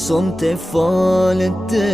Son të falet të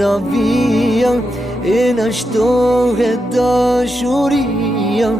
rabia, e në shtohet dashuria.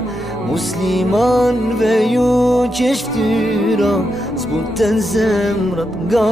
Muslimanve ju që shtyra, zbuten zemrat nga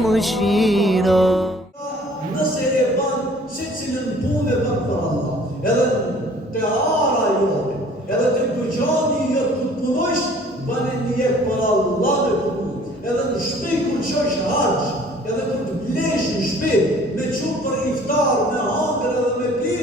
mëshira. Nëse e ban si cilën punë e ban për Allah, edhe të ara jote, edhe të këgjani jote këtë punojsh, ban e një për Allah me punu. Edhe në shpi kur qosh harq, edhe kur të blesh në shpi, me qumë për iftar, me hangër edhe me pi,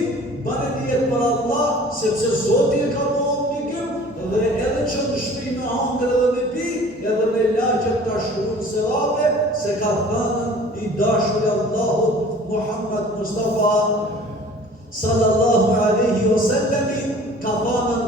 ban e një për Allah, sepse Zoti e ka dhe edhe që në shpi me hangër edhe me pi, edhe me lagjet të shkruan selape, se ka thënë i dashur Allahut Muhammed Mustafa sallallahu alaihi wasallam, ka thënë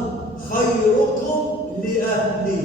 khairukum li ahli,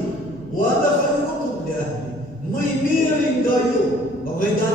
wa ana khairukum li ahli. Më i miri nga ju, dhe nga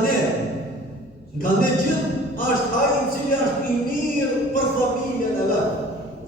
ne gjithë, është ai i cili është i mirë për familjen e vetë.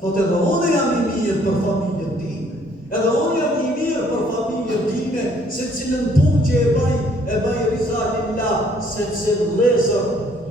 Thotë edhe unë jam i mirë për familjen time. Edhe unë jam i mirë për familjen time, se cilën punë që e baj rizalillah, sepse vëllezër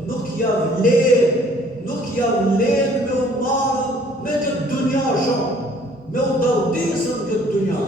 nuk jam len me u marrën me këtë dunja shumë, me u daldisën këtë dunja.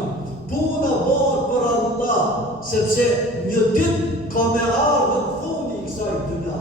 Puna bëhet për Allah, sepse një ditë ka me ardhën fundi i kësaj dunja.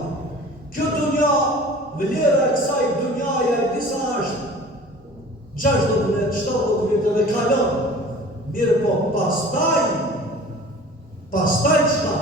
Kjo dunja, vlera e kësaj dunjaja e disa është 60 vjet, 70 vjet edhe kalon. Mirë po, pastaj qka?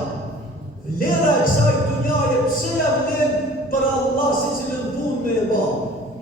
Vlera e kësaj dunjaje, pse ja vlen për Allah si cilën punë me e ba?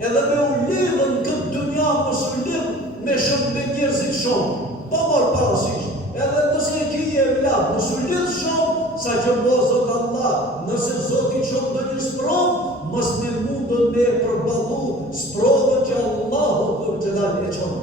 Edhe me u lidhën këtë dunja, mos u lidhë me shumë me njerëzit shumë. Pa marë parasysh. Edhe nëse e kije e vlad, mos u lidhë shumë, sa që mbo Zotë Allah, nëse Zotë i qonë dhe një sprovë, mos me mundën me përballu sprovën që Allahu dhe gjelani e qonë.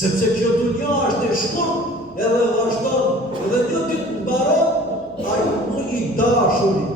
Sepse kjo dunja është e shkurt, edhe vazhdon, edhe një ditë mbaron, ai më i dashuri,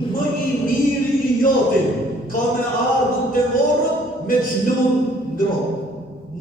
më i miri i joti, ka me ardhën të vorët me qlun ndronë.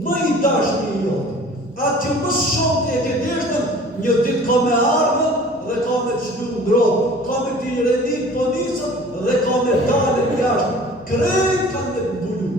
Më i dashuri i joti. Atë që më shumë të e ke deshtën, një ditë ka me ardhën dhe ka me qlun ndronë, ka me t'i renit ponisën dhe ka me dalën jashtë. Krejt kanë me mbulu.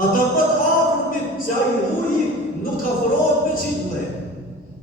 Ata më të afërmit, se a i huji nuk afrohet me qitë dhe.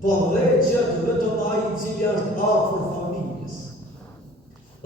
Po dhe që vetëm a i cili është afër familjes.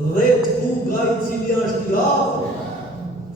Dhe të fuga i cili është i afër,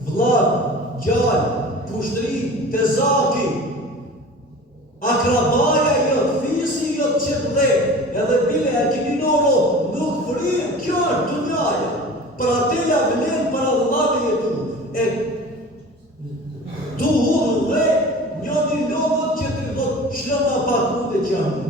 vllaj, gjallë, pushtri, tezaki, akrabaja jëtë, fisi jëtë qëtë dhe, edhe bile e kini noro, nuk frien, kjo është dunjaja. Për ateja vlen për Allah me jetu. E du hudhë dhe njëni lodhët që të rëdhët shlëma paku dhe qanë.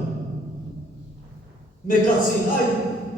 Me kacin,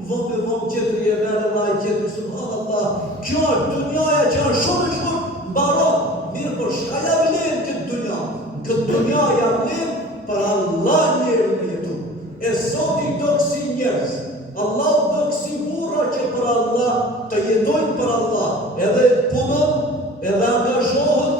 vëmë qëtëri e mërë dhe qëtëri subhanallah. Kjo është dunjaja që është shumë e shumë mbaron. Mirë për shkaja vlen këtë dunja. Këtë dunja ja vlen për Allah njerë me jetu. E Zoti do kësi njerës. Allah do kësi burra që për Allah të jetojnë për Allah. Edhe punon, edhe angazhohet,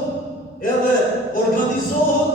edhe organizohet,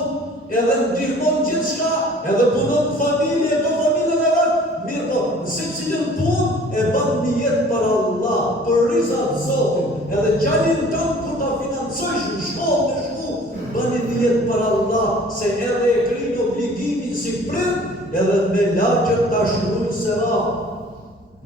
edhe ndihmon gjithë shka, edhe punon familje, do familje me vetë. Mirë po, nëse cilën punë e ban një jetë për Allah, për rizat Zotin, edhe gjallin tëmë kur ta financojsh në shkollë në shku, ban një jetë për Allah, se edhe e krinë obligimin si prind, edhe me lagjet të shkrujnë se ra.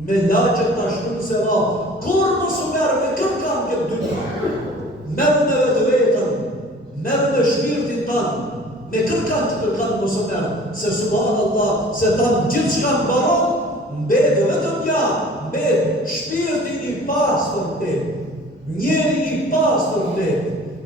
Me lagjet të shkrujnë se ra. Kur mos u merë me këtë kam këtë dyna? Merë me vetë vetën, merë me shpirtin tanë, me kërkan që kërkan mos u merë, se subhanallah, se tanë gjithë shka në baron, mbetë vetëm ja, mbetë shpirtin i pastër te, njeri i pastër te,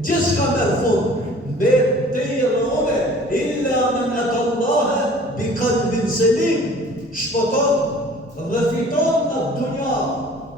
gjithë shka merë fund, mbetë te i rëme, illa men et Allahe, bi kalbin selim, shpoton dhe fiton në dunja,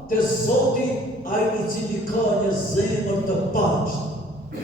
të Zoti a i cili ka një zemër të paqët,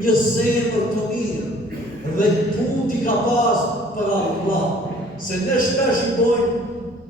një zemër të mirë, dhe punë t'i ka pas për Allah. Se ne shpesh i bojnë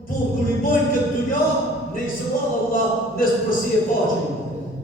punë, kër i bojnë këtë dunja, ne i sëllat Allah, nesë përsi e faqin.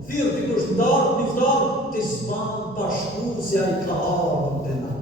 Thirë t'i kështë ndarë, niftarë, t'i s'manë pashku se a i ka ardhën të na.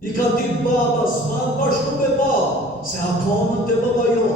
I ka ditë baba, s'manë pashku me baba, se a konën të baba jo.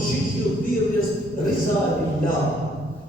përgjigje thirrjes rizalillah.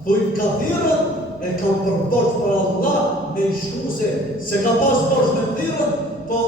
Po i kafirët e kam përborç për Allah me shkuse se ka pas borç me thirrën, po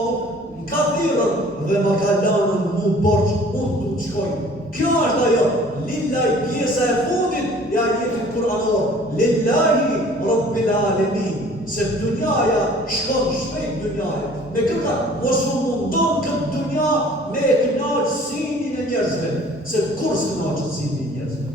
kafirët dhe ma ka lanë mu borç, unë du të shkoj. Kjo është ajo, lillahi pjesa e fundit e ajetit kuranor, lillahi rabbil alamin. Se dunjaja shkon shpejt dunjaja. Me këta mos u mundon këtë dunja me e kënaqë sinin e njerëzve, se kur s'kënaqët sinin e njerëzve.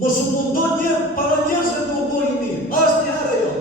Mos u mundon një para njerëzve të u bojë mirë. Asnjëherë jo.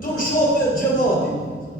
Du më shohë xhamati.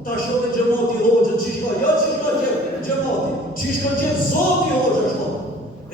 Ta shohë xhamati hoxhën çishka, jo çishka që xhamati. Çishka që Zoti hoxha shkon.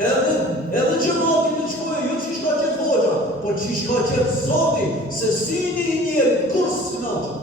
Edhe xhamati të shkojë, jo çishka që hoxha, por çishka që Zoti, se sini i njerit kur s'kënaqet.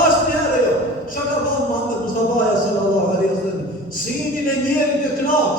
Asnjëherë jo. Çka ka thënë Muhammed Mustafa sallallahu alaihi wasallam, sinin e njerit e kënaq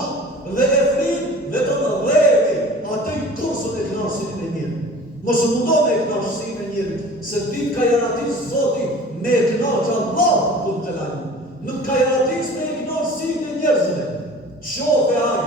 dhe e frin vetëm rrevi, atë i kursën e kënaqësisë e njerit. Mos u mundon me kënaqësinë e njerit, se ti ka jaratis Zoti me kënaqë Allah kur të lajë. Nuk ka jaratis me kënaqësinë e njerëzve. Shofe ai.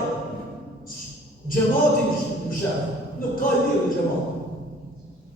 Xhamati më shef, nuk ka lidhje xhamati.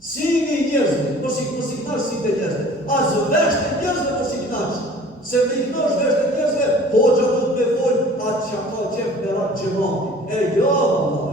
Sini i njerëzve, mos i kënaq si të njerëzve. As vesh të njerëzve mos i kënaq. Se me i kënaq vesh të njerëzve, hoxha do të me fol atë që ka qef me rat xhamati. E jo Allah.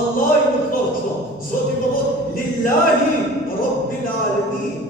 Allah i nuk thot kështu. Zoti më thot lillahi rabbil alamin.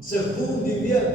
Se fundi vjen,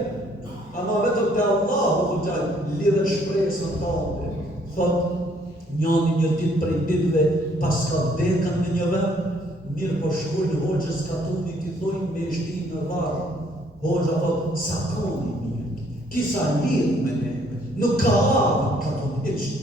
ama vetëm te Allahu të gjallë lidhe shpresën tonë. Thot një ditë prej ditëve pas ka vdekën në një vend, mirë po shkojnë hoxhës katunit i thojnë me shtinë në varë. Hoxha thot, sa koni mirë, kisa lidhë me ne, nuk ka ardhë katunit, iqë.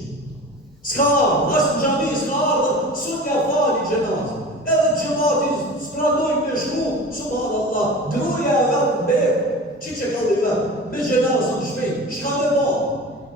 S'ka ardhë, asë në gjami s'ka ardhë, sot ja fali gjenazë. Edhe gjemati s'pranojnë me shku, subhanallah, gruja e vetë bekë, që ka dhe vetë, me gjenazën të shpejt, shka me bo?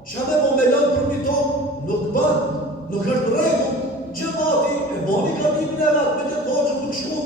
Shka me bo me lënë për miton, nuk bënë, nuk është regu. Gjemati e boni kapimin e vetë, me të koqën nuk shku,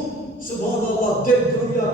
subhanallah, tel gruja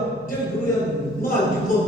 malë dikon,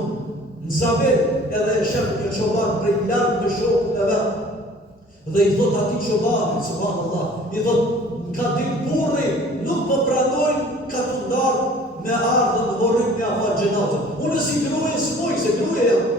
në zabel, edhe e shërë në qoban prej lartë me shokën e vetë. Dhe i thot ati qobanit, subhanallah, i thot, ka dik burri, nuk më pranojnë ka të ndarë me ardhën në vorim me afal gjenazën. Unë si gruje s'moj, se gruje janë.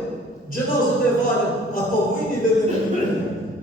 Gjenazët e valën, apo vini dhe me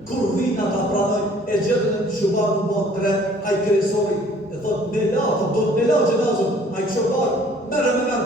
kur vina ta pranojnë, e gjithën e në qoban në bon tre, a i kresori, e thot, me la, thot, do të me la gjenazën, a i qoban, merë,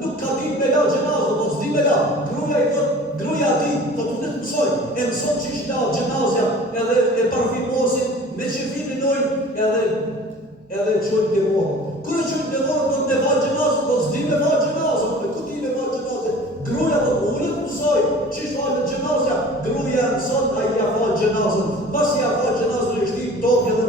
nuk ka dit me la gjenazën, do s'di me la, gruja i thot, gruja ati, thot, unë të mësoj, e mëson që ishtë la gjenazja, edhe e parfimosin, me që fininojnë, edhe qojnë të morë. Kërë qojnë të morë, do të me valë gjenazën, do s'di me valë gjenazën, me ku ti me valë gjenazën, gruja do unë të mësoj, që ishtë valë gjenazja, gruja mëson, a i ja valë gjenazën, pas i ja valë gjenazën, e shti tokë edhe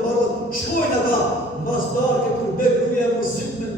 marët, shkojnë ata, mas darke, kur be gruja më zitmen,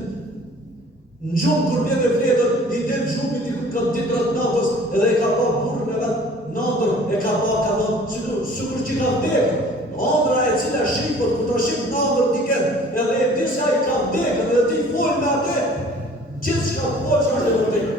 në gjumë kur be me fletër, i del gjumë i ka ditrat natës, edhe e ka pa burën e vetë natër, e ka thonë, sukur që ka vdekë, andra e cila shqipët, ku të shqipë natër t'i ketë, edhe e disa i ka vdekë, edhe ti folë me atë, gjithë shka folë që është e vërtetë.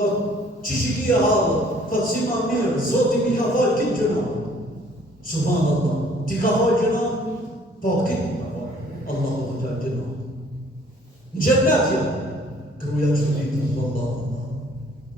Thotë, që shikia halë, thotë si ma mirë, Zoti mi ka falë kitë gjëna. Subhanallah, ti ka falë gjëna, po kitë mi ka falë, Allahu të falë gjëna. Në gjennet janë, gruja që ditë, Allah.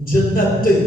Në gjennet të i,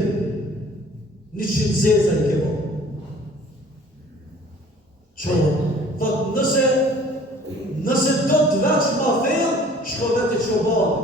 100 zeza i kebo. Qohë, thot, nëse do të veç ma fejë, shko vete qobani.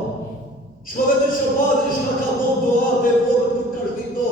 Shko vete qobani, shka ka bon doa, dhe borët nuk ka shdi do.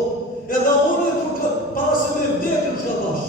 Edhe unë e kur para se me vdekën shka tash.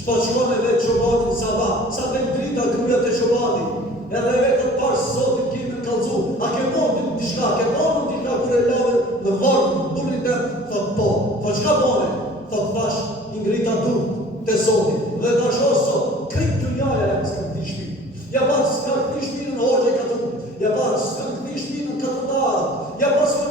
Shpa shko me vetë qobani në sabah, sa me drita gruja të qobani. Edhe vetë të parë Zotin kemi në kalzu. A ke monë të dishka, ke monë të dishka kur e lave në varë, në burrit e, thot po. Thot qka bone? Thot thash, ingrita dur të Zotin. Dhe tash oso, krejt të njaja e s'ka këti shpinë. Ja parë s'ka këti shpinë në hoqe katë, ja parë s'ka këti shpinë në katundarët, ja parë s'ka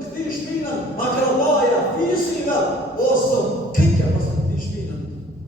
këti shpinë në akrabaja, fisive, oso, krejtja pas këti shpinë,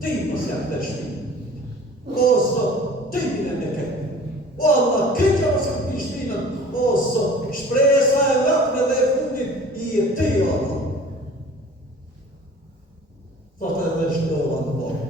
ti pas ja këte shpinë. Oso, ti bine me këtë. O Allah, krejtja pas këti shpinë, oso, shpresa e vetme dhe e fundit i e ti, o Allah. Thotë edhe shkova në borë.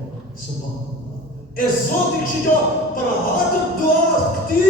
E Zoti kështë gjatë, për hatër duas këti,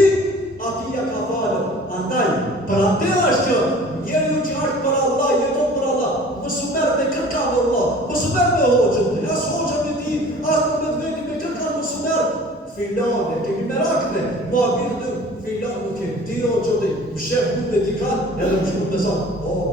ati ja ka falë. Andaj, për atë është që njeriu që është për Allah, jeton për Allah, mos u merr me kërkan Allah, mos u merr me hoxhën, as hoxhën e tij, as me vetë me kërkan mos u merr. Filane, kemi merakne, ma birë filan nuk e di hoxhën, më shef ku me t'i kanë, edhe më shumë me sa,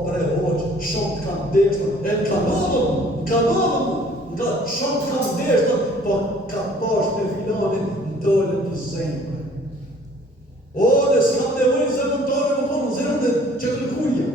bre hoxhë, shumë të kanë deshtën, e kanonën, nga shumë të kanë deshtën, po ka pash me filanin, ndole të zemë. O, dhe s'kam nevojë zemën tore më thonë, zemën që kërkuja.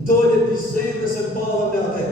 Ndole të zemë dhe se pala me atë,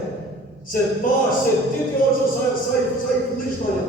se pash, se ti të hoxhë sa i fëllishtoja,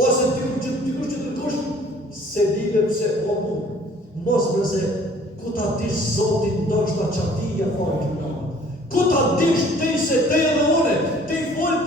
ose ti që të kush, se dile pëse o mu, mos nëse ku ta dish Zotin ndoshta qatia falë gjunat. Ku ta dish ti se te edhe une, ti folë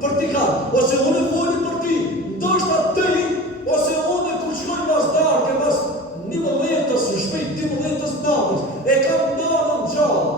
për t'i ka, ose une folë për ti, ndoshta ti, ose une kur shkoj mas darke, mas 11-ës, shpejt 12-ës natës, e kam natën gjallë.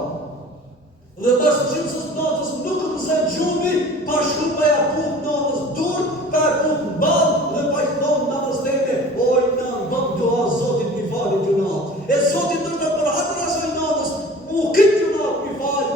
Dhe mas gjimësës natës nuk më zem gjumi, pa shku pa ja punë natës dur, pa ja punë balë, dhe pa i thonë natës teme, oj në bëmë dua Zotit mi fali gjunat. E Zotit të për hatër asaj natës, mu këtë gjunat mi fali,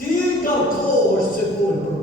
ti nga kohë është se folë për.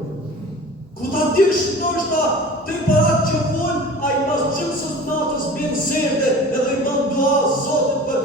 Ku ta dish ndoshta, ti për atë që folë, a i mas gjimësës natës bjenë serde, edhe i bëmë dua Zotit për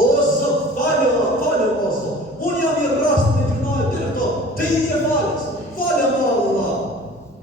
o Zot, falë o Zot. Unë jam i rast në gjunaj të këto, te i e falës, falë ma Allah.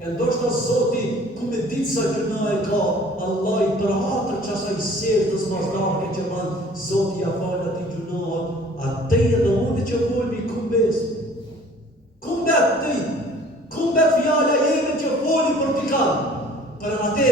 E ndoshta Zoti, ku me ditë sa gjunaj ka, Allah i përhatër që asaj serdës mazdarke që banë, Zoti ja falë ati gjunaj, a te edhe unë që folmi kumbes. Kumbet ti, kumbet fjalla jene që foli për t'i kanë. Për atë,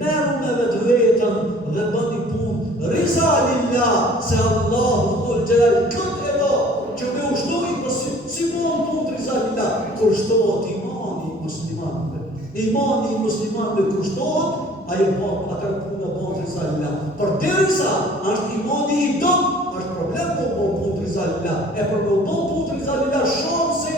meru me vetë vetën dhe bëni punë, Rizalillah, se Allahu dhul gjelal këtë e do, që me ushtoj për si bon punë të Rizalillah, kushtohet imani muslimanve. Imani muslimanve kushtohet, ajo bon, atër punë e bon të Rizalillah. Për derisa, është imani i dëmë, është problem për bon punë të Rizalillah. E për bon punë të Rizalillah, shumë se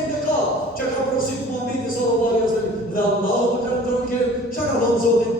e ka, që ka përësit Muhammedi sallallahu alaihi wasallam, dhe Allahu të kanë kërëkjerë, që ka thonë Zotin?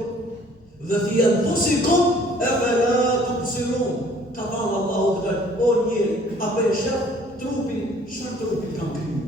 Dhe fjen pusikum, e felatu pësirun, ka thamë Allahu të kërë, o njeri, ape e shërë trupin, shërë trupin kam kryu.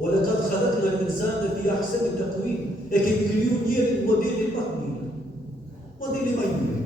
O le të të khalët në insan dhe fi ahsenit të kuin, e kemi kryu njeri modelin më të mirë. Modelin më i mirë.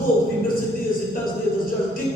Golfi, Mercedes, Tesla, 6,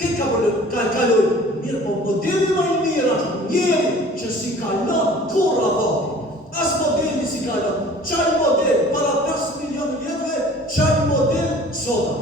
këtë ka kaloj. Mirë, po modelin më i mirë është njeri që si kalon kur rafati. As modeli si kalon. Qaj model, para 5 milion vjetëve, qaj model sota.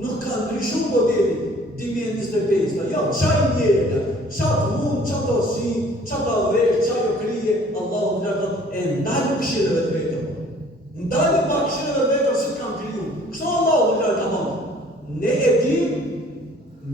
Nuk ka ndryshu modeli 2025. Ja, qaj njeri, qatë mund, qatë osi, qatë avesh, qaj o krije, Allahu në lërët, e ndalë këshirëve të vetëm. Ndalë pa këshirëve të vetëm si të kam kriju. Kështu Allahu në lërët ka thonë. Ne e dim,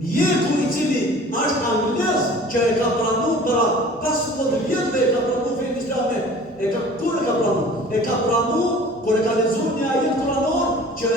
mjeku i cili është anglez që e ka pranu para 15 vjetëve e ka pranu fejnë islame. Kur e ka pranu? E ka pranu, kur e ka lexuar një ajet kuranor, që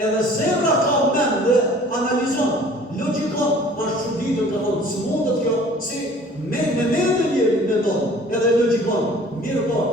edhe zemra ka mend dhe analizon. Logjikon, është çuditur, ka thonë, së mundet kjo, si me mendje njëri mendon, edhe logjikon. Mirë po,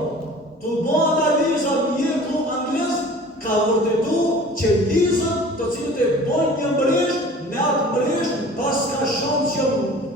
tu bo analiza mjeku anglez, ka vërtetu që lizët të cilët e bojnë një mbresh, me atë mbresh, pas ka shumë që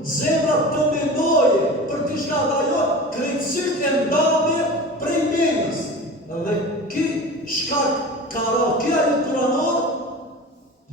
zemra të mendoje, për të shka dhe ajo, krejtësisht e ndabje prej menës. Dhe ki shkak ka ra kja një kuranor,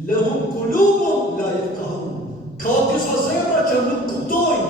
lehum kulubun la jefkahun. Ka disa zemra që nuk kuptojnë.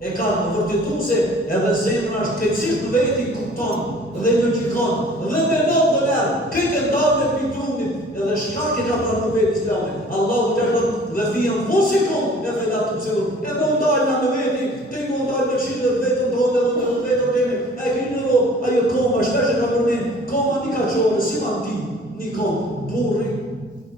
E ka vërtetu se edhe zemra është krejtësisht në veti kupton, dhe logjikon, dhe menon të lërë, këtë ndabje për trunit, edhe shkak e ka pranu vetë islame. Allahu të rëdhën dhe fijen musikum e fedat të pësirun. E më ndalë në veti, te më ndalë në këshirë dhe vetën të hodë dhe të vetën të teme. E kënë në ro, ajo koma, shpeshe ka përmen, koma një ka qore, si ma ti, një koma, burri,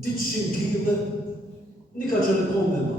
800 kg, një ka qore koma e ma.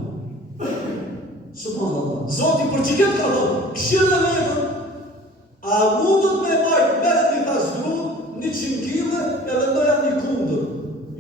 Subhanallah. Zoti për që këtë ka thonë, këshirë dhe vetën, a mundët me majtë meret një tas grun, 100 kg, edhe ndoja një kundër.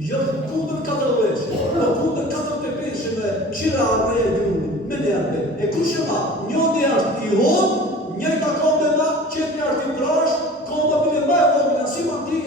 Jo kundër 4 veqë, po kundër 45 me këshira arme e grunit, me një arme. E kush e ma? Njëni është i hodë, njëri ka kom me ma, qëtëri është i trash, kom më bile ma e vogëna, si ma ti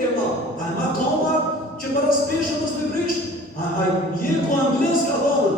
Ai mjeku anglis ka thonë,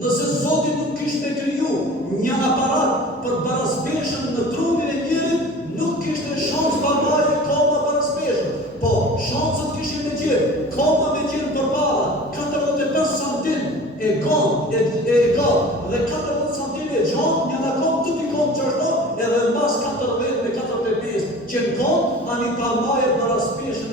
nëse Zoti nuk kishte kriju një aparat për paraspeshën në trupin e njerit, nuk kishte shans ta marrë koma paraspeshën. Po, shansët kishin me qenë, koma me qenë përbara, 45 cm e gom, e gom, dhe 40 cm e gjon, një në kom, të t'i kom qërto, edhe në mas 40 me 45 që në kom, ani ta marrë paraspeshën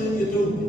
e një trupi.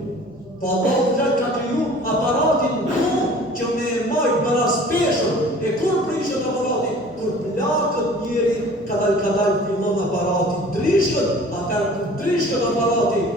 Po Allah të ka kriju aparatin në që me majtë paraspeshën, e kur prishët aparatin, kur plakët njeri, kadal fillon aparatin drishkët, atër kur drishkët aparatin,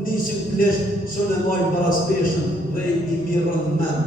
nisin plesht së në majtë paraspeshën dhe i mirën men.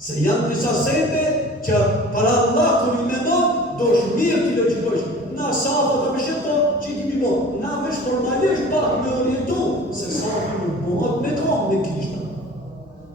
Se janë disa sende që para Allah kur i menon, do është mirë t'i logikosh. Na safa të mëshet to që i kimi bo. Na vesh formalisht pak me orientu, se safi nuk bëhat me kam me kishta.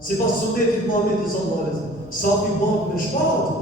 Si pas sunetit Muhammedi sallallahu alaihi wasallam, safi bëhat me shpatë.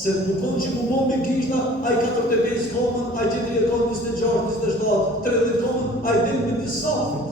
Se nuk konë që mu bëhat me kishta, ai 45 komën, ai 4 komën, 26, 27, 30 komën, ai del me disë safit.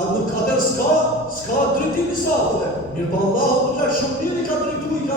A nuk atër s'ka drejtimi safëve. Mirë pa Allah të gjë shumë njëri ka drejtu i ka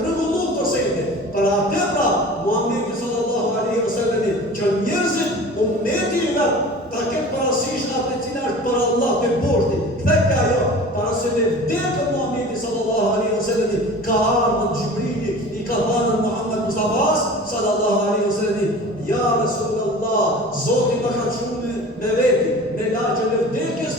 rëgullu të sejte. Për atë pra, Muhammedi sallallahu alaihi wasallam që njerëzit ummeti i vetë ta ketë parasysh atë cila është për Allah të poshti. Këthejtë ajo, para se me vdekën Muhammedi sallallahu alaihi wasallam ka ardhur Gjibrili, i ka thënë Muhammed Mustafas sallallahu alaihi wasallam, ja Rasulullah, Zoti më ka thënë me veti, me lagjën e vdekjes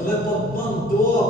dhe po të banë dua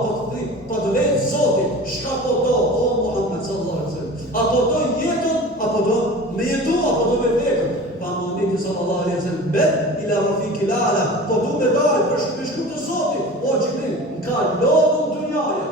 po të vetë Zoti, shka po do, o Muhammed sallallahu alaihi wasallam. Apo do jetën, apo do me jetu, apo do me vdekën. Pa Muhammedi sallallahu alaihi wasallam, bet ila rafiqil a'la, po du me dalë për shku të Zoti, o Gjibril, n'ka lodhën dynjaja,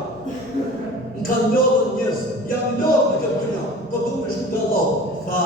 n'ka lodhën njerëz, jam lodhën në këtë dynja, po du me shku të Allah. Tha,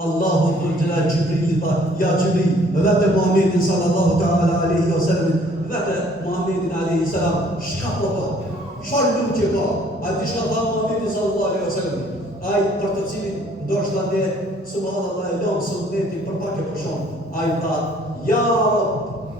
Allahu dhul jalal Gjibril, tha, ja Gjibril, vete Muhammedin sallallahu ta'ala alaihi wasallam, vete Muhammedin alaihi salam, shka po do, shar lutje ka, a ti shka tha Muhammedin sallallahu alaihi wasallam, ai për të cilin ndoshta ne subhanallah e lëmë sunneti për pak e përshon, ai tha, ja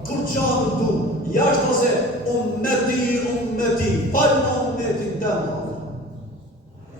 kur qanë du, jashtë ose ummeti, falma ummetin dëmë.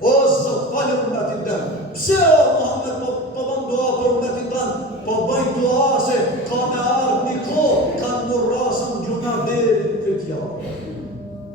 O Zot, falë ummetin dëmë. Pse o Muhammed po bën dua për ummetin dëmë? Po bëjnë dua se ka me ardhë një kohë, kanë më rasën gjuna deri në këtë javë.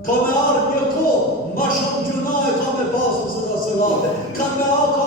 Ka me ardhë një kohë, ma shumë gjuna e ka me pasën së të sërate. Ka me ardhë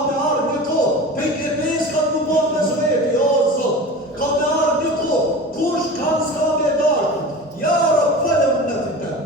një kohë, pejke pes kanë më bënë me zveti, o Zot. Ka me ardhë një kohë, kush kanë s'ka me dashtë. Ja Rab, falë ummetin dëmë.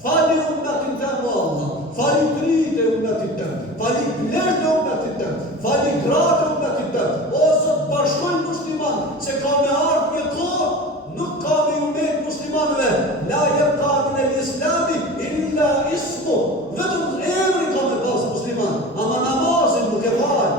Fali ummetin dëmë, o Allah. Fali dritë e ummetin dëmë. Fali pleshtë e ummetin dëmë. Fali gratë e ummetin dëmë. O Zot, bashkojnë musliman, se ka me ardhë një kohë, nuk ka me umet muslimanëve. La yabqa min al-islami illa ismu. Vetëm emri ka me pas musliman, ama namazin nuk e falë.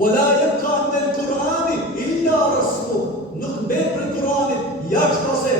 Wala yabqa min al-Qur'ani illa rasmu. Nuk mbet për Kur'anit jashtë ose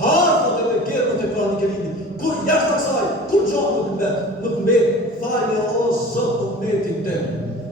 harfët e me gjerët e Kur'anit Kerimit. Kur jashtë asaj, kur gjohë nuk mbet, falë o Zot ummetin tem.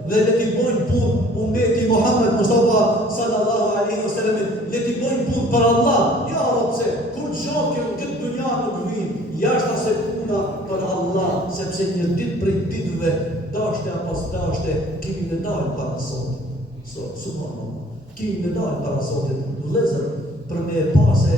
Dhe le t'i bojnë punë ummeti Muhammed Mustafa sallallahu alaihi wasallam, le t'i bojnë punë për Allah. Ja Rabse, kur gjohë në këtë dunja nuk vinë, jashtë ase puna për Allah, sepse një ditë prej ditëve, dashte apas dashte, kemi me dalë para Zotit. Subhanallah. Kemi me dalë para Zotit, vëllezër, për me e pase,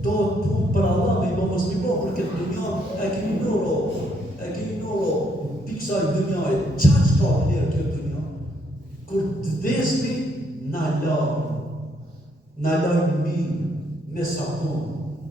do të punë për Allah me i më mos mi bo, për këtë dunja, e kemi nëro, piksa i dunjaj, qa ka lërë kjo dunja? Kur të vdesmi, na lajnë mirë, me sakon,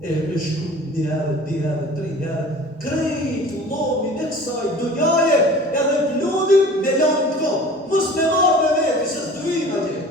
e me shku një herë, 2 herë, 3 herë, krejt lomin e kësaj dunjaje, edhe pludim me lajnë këto, mës me marrë me veti, se s'duin atje.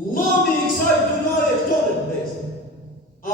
Lomi i kësaj dunjaje këto në të besë.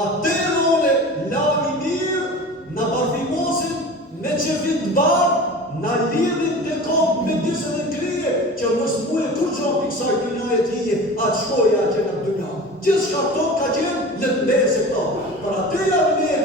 Atërë one, lami mirë, në parfimosin, me qefit të barë, në lidhin të kom me disën e krije, që mës muje kur qopi kësaj dunjaje t'ije, atë shkoja që në dunja. Gjithë shka këto ka qenë, le të besë këto. Për atëja vënë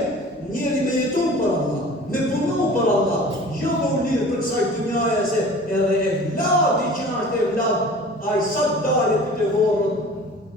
njeri me jetu për Allah, me punu për Allah, jo me u lidhë për kësaj dunjaje, se edhe e vladi që është e vlad, a i sa të dalit të vorën,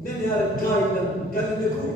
me njëre gajnën e kuj,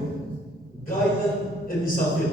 gajnën e misafir.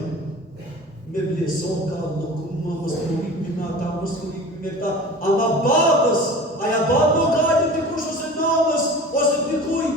Me blesoka, lëkumë, mësëmurimi me ata, mësëmurimi me këta, ama babës, aja babë nuk gajtë të kush ose namës, ose të kuj,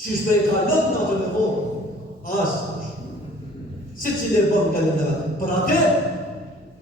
që shpe e ka lëtë në atë me vohë, asë, si cilë e bënë gëllë në vetë, për atë,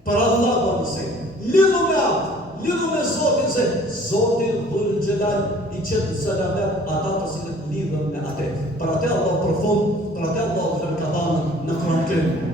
për Allah bënë nëse, lidhu me atë, lidhu me Zotin, se Zotin dhulë gjelal, i qëtë selamet, ata të cilët lidhën me atë, për atë Allah për fund, për atë Allah të ka dhanë në Kur'an.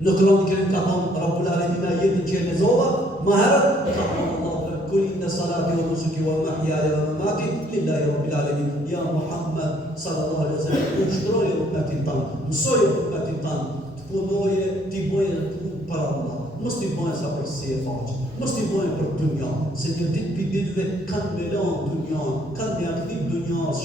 Në Kur'an Kerim ka thonë Rabbul Alamin jetën që e lexova, më herët ka thonë Allah kul inna salati wa nusuki wa mahyaya wa mamati lillahi rabbil alamin. Ja Muhammad sallallahu alaihi wasallam, ushtroje ummetin tanë, mësoje ummetin tanë, të punoje, t'i bëje punë për Allah. Mos t'i bëje sa për si e faqe, mos t'i bëje për dunja, se një ditë për ditëve kanë me lanë dunja, kanë me aktiv dunjas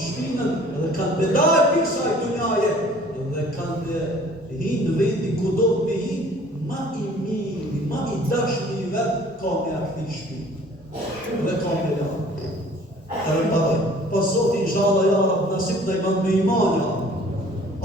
shpinën dhe kanë me dajë për kësaj dunjaje dhe kanë me hinë në vendi ku do të me hinë, ma i miri, ma i dashmi i vetë, ka me akti shpi dhe ka me lanë. Të rëmëtëj, pas Zotë inshallah ja Rab nasip në i banë me imanja.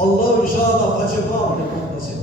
Allah inshallah faqebar me banë nasip.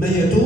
Me jetu,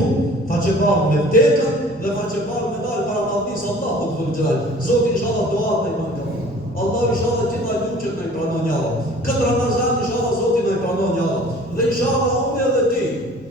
faqebar me vdekën dhe faqebar me dalë para madhnisë Allah të dhëllë gjallë. Zotë inshallah doat në i banë këmë. Allah inshallah ti na luqët në i pranon njala. Këtë Ramazan inshallah Zotë në i pranon njala. Dhe inshallah unë edhe ti,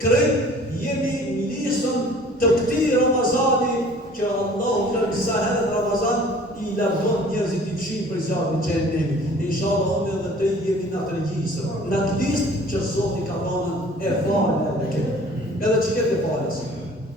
krejt jemi në listën të këti Ramazani që Allah në kësa herët Ramazan i largon njerëzit i fshin për zjarë në gjennemi. Inshallah unë edhe te jemi në të regjisër. Në të listë që Zoti ka banën e falë e këtë. Edhe që këtë e falës.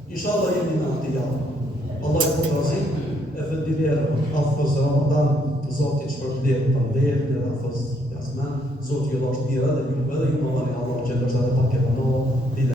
Inshallah jemi në të javë. Allah i këtë razim e fëndiverë afës Ramadan Zoti që përblerë për nderë dhe afës jasmen. Zoti ju lasht mira dhe ju më vëllë, ju më vëllë Allah që ndërsa dhe pak e vënohë.